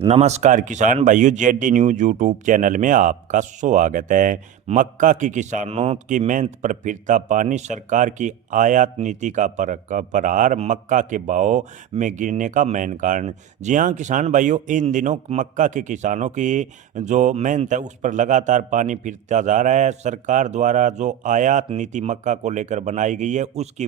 नमस्कार किसान भाइयों, जेडी न्यूज यूट्यूब चैनल में आपका स्वागत है। मक्का की किसानों की मेहनत पर फिरता पानी, सरकार की आयात नीति का प्रहार, मक्का के भाव में गिरने का मेन कारण। जी हाँ किसान भाइयों, इन दिनों मक्का के किसानों की जो मेहनत है उस पर लगातार पानी फिरता जा रहा है। सरकार द्वारा जो आयात नीति मक्का को लेकर बनाई गई है उसकी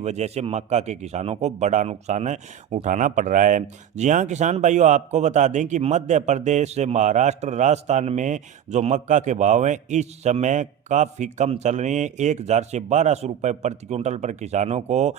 वजह से मक्का के किसानों को बड़ा नुकसान उठाना पड़ रहा है। जी हाँ किसान भाइयों, आपको बता दें कि मध्य प्रदेश से महाराष्ट्र, राजस्थान में जो मक्का के भाव हैं इस समय काफ़ी कम चल रही हैं। 1,000 से 1,200 रुपये प्रति क्विंटल पर किसानों को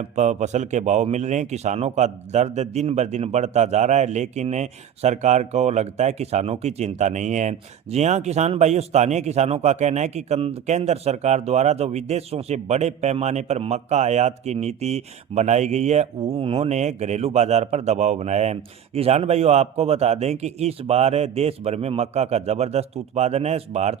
फसल के भाव मिल रहे हैं। किसानों का दर्द दिन ब दिन बढ़ता जा रहा है, लेकिन सरकार को लगता है किसानों की चिंता नहीं है। जी हाँ किसान भाइयों, स्थानीय किसानों का कहना है कि केंद्र सरकार द्वारा जो विदेशों से बड़े पैमाने पर मक्का आयात की नीति बनाई गई है उन्होंने घरेलू बाजार पर दबाव बनाया है। किसान भाइयों, आपको बता दें कि इस बार देश भर में मक्का का जबरदस्त उत्पादन है। भारत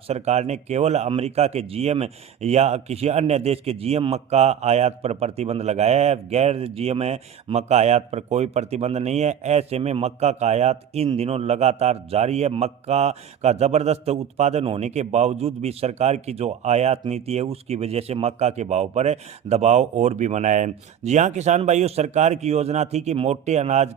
सरकार ने केवल अमेरिका के जीएम या किसी अन्य देश के जीएम मक्का आयात पर प्रतिबंध लगाया है। गैर जीएम मक्का आयात पर कोई प्रतिबंध नहीं है। ऐसे में मक्का का आयात इन दिनों लगातार जारी है। मक्का का जबरदस्त उत्पादन होने के बावजूद भी सरकार की जो आयात नीति है उसकी वजह से मक्का के भाव पर दबाव और भी बना है। जी हाँ किसान भाइयों, सरकार की योजना थी कि मोटे अनाज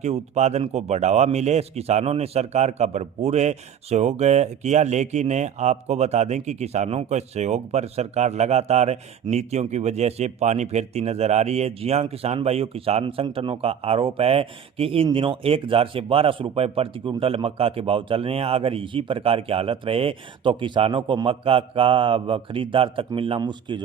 के उत्पादन को बढ़ावा मिले। किसानों ने सरकार का भरपूर सहयोग किया, लेकिन आपको बता दें कि किसानों के सहयोग पर सरकार लगातार नीतियों की वजह से पानी फेरती नजर आ रही है। जी हाँ किसान भाइयों, किसान संगठनों का आरोप है कि इन दिनों 1,000 से 1,200 रुपये प्रति क्विंटल मक्का के भाव चल रहे हैं। अगर इसी प्रकार की हालत रहे तो किसानों को मक्का का खरीदार तक मिलना मुश्किल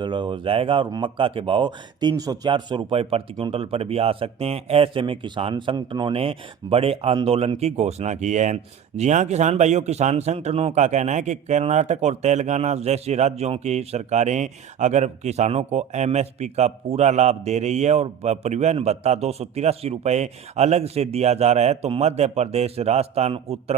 हो जाएगा और मक्का के भाव 300-400 रुपये प्रति क्विंटल पर भी आ सकते हैं। ऐसे में किसान संगठनों ने बड़े आंदोलन की घोषणा की है। जी हाँ किसान भाइयों, किसान संगठनों का कहना है कि कर्नाटक और तेलंगाना जैसे राज्यों की सरकारें अगर किसानों को एमएसपी का पूरा लाभ दे रही है और परिवहन भत्ता 283 रुपये अलग से दिया जा रहा है, तो मध्य प्रदेश, राजस्थान, उत्तर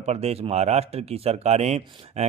प्रदेश, महाराष्ट्र की सरकारें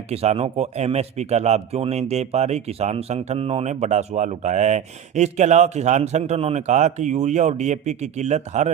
किसानों को एमएसपी का लाभ क्यों नहीं दे पा रही। किसान संगठनों ने बड़ा सवाल उठाया है। इसके अलावा किसान संगठनों ने कहा कि यूरिया और डीएपी की किल्लत हर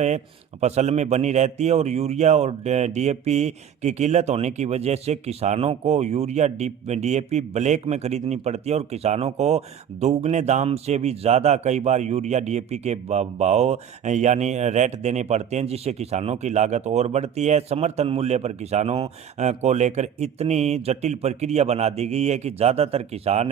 फसल में बनी रहती है और यूरिया और डीएपी की किल्लत होने की वजह से किसानों को यूरिया डीएपी ब्लैक में खरीदनी पड़ती है और किसानों को दोगुने दाम से भी ज़्यादा कई बार यूरिया डीएपी के भाव यानी रेट देने पड़ते हैं, जिससे किसानों की लागत और बढ़ती है। समर्थन मूल्य पर किसानों को लेकर इतनी जटिल प्रक्रिया बना दी गई है कि ज़्यादातर किसान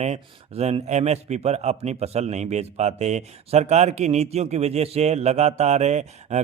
एमएसपी पर अपनी फसल नहीं बेच पाते। सरकार की नीतियों की वजह से लगातार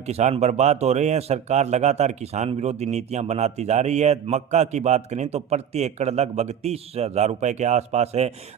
किसान बर्बाद हो रहे हैं। सरकार लगातार किसान विरोधी नीतियां बनाती जा रही है। मक्का की बात करें तो प्रति एकड़ लगभग 30,000 रुपये के आसपास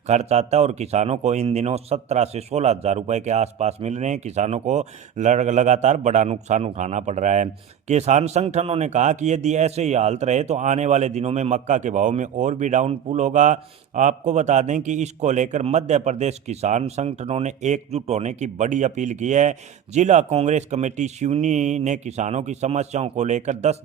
खर्च आता है और किसानों को इन दिनों 17 से 16,000 रुपये के आसपास मिल रहे हैं। किसानों को लगातार बड़ा नुकसान उठाना पड़ रहा है। किसान संगठनों ने कहा कि यदि ऐसे ही हालत रहे तो आने वाले दिनों में मक्का के भाव में और भी डाउनफॉल होगा। आपको बता दें कि इसको लेकर मध्य प्रदेश किसान संगठनों ने एकजुट होने की बड़ी अपील की है। जिला कांग्रेस कमेटी सिवनी ने किसानों की समस्याओं को लेकर 10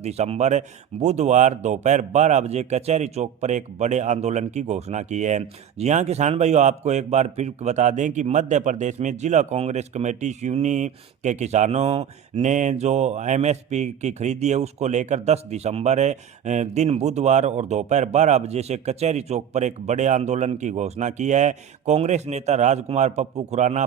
दिसंबर बुधवार दोपहर 12 बजे कचहरी चौक पर एक बड़े आंदोलन की घोषणा की है। जी हाँ किसान भाइयों, आपको एक बार फिर बता दें कि मध्य प्रदेश में जिला कांग्रेस कमेटी सिवनी के किसानों ने जो एमएसपी की खरीदी है उसको लेकर 10 दिसंबर दिन बुधवार और दोपहर 12 बजे से कचहरी चौक पर एक बड़े आंदोलन की घोषणा की है। कांग्रेस नेता राजकुमार पप्पू खुराना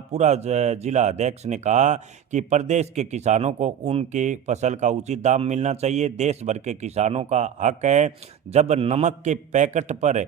पूरा जिला अध्यक्ष ने कहा कि प्रदेश के किसानों को उनके फसल का उचित दाम मिलना चाहिए। देश भर के किसानों का हक है। जब नमक के पैकेट पर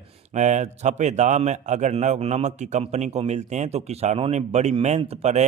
छपे दाम अगर नमक की कंपनी को मिलते हैं तो किसानों ने बड़ी मेहनत पर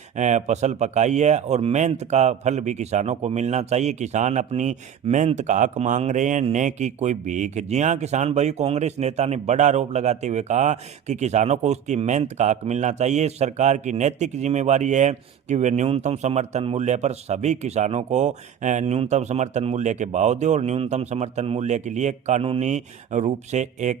फसल पकाई है और मेहनत का फल भी किसानों को मिलना चाहिए। किसान अपनी मेहनत का हक मांग रहे हैं, न कि कोई भीख। जी हाँ किसान भाई, कांग्रेस नेता ने बड़ा आरोप लगाते हुए कहा कि किसानों को उसकी मेहनत का हक मिलना चाहिए। सरकार की नैतिक जिम्मेवारी है कि वे न्यूनतम समर्थन मूल्य पर सभी किसानों को न्यूनतम समर्थन मूल्य के भाव दे और न्यूनतम समर्थन मूल्य के लिए कानूनी रूप से एक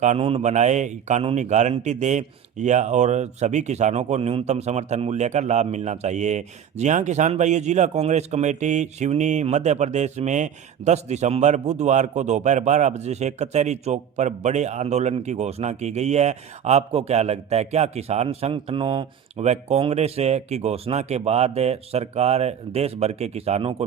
कानून बनाए। कानूनी गारंटी दे या और सभी किसानों को न्यूनतम समर्थन मूल्य का लाभ मिलना चाहिए। जी हाँ किसान भाइयों, जिला कांग्रेस कमेटी सिवनी मध्य प्रदेश में 10 दिसंबर बुधवार को दोपहर 12 बजे से कचहरी चौक पर बड़े आंदोलन की घोषणा की गई है। आपको क्या लगता है, क्या किसान संगठनों व कांग्रेस की घोषणा के बाद सरकार देश भर के किसानों को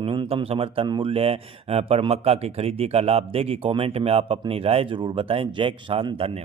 न्यूनतम समर्थन मूल्य पर मक्का की खरीदी का लाभ देगी? कमेंट में आप अपनी राय जरूर बताएं। जय किसान, धन्यवाद।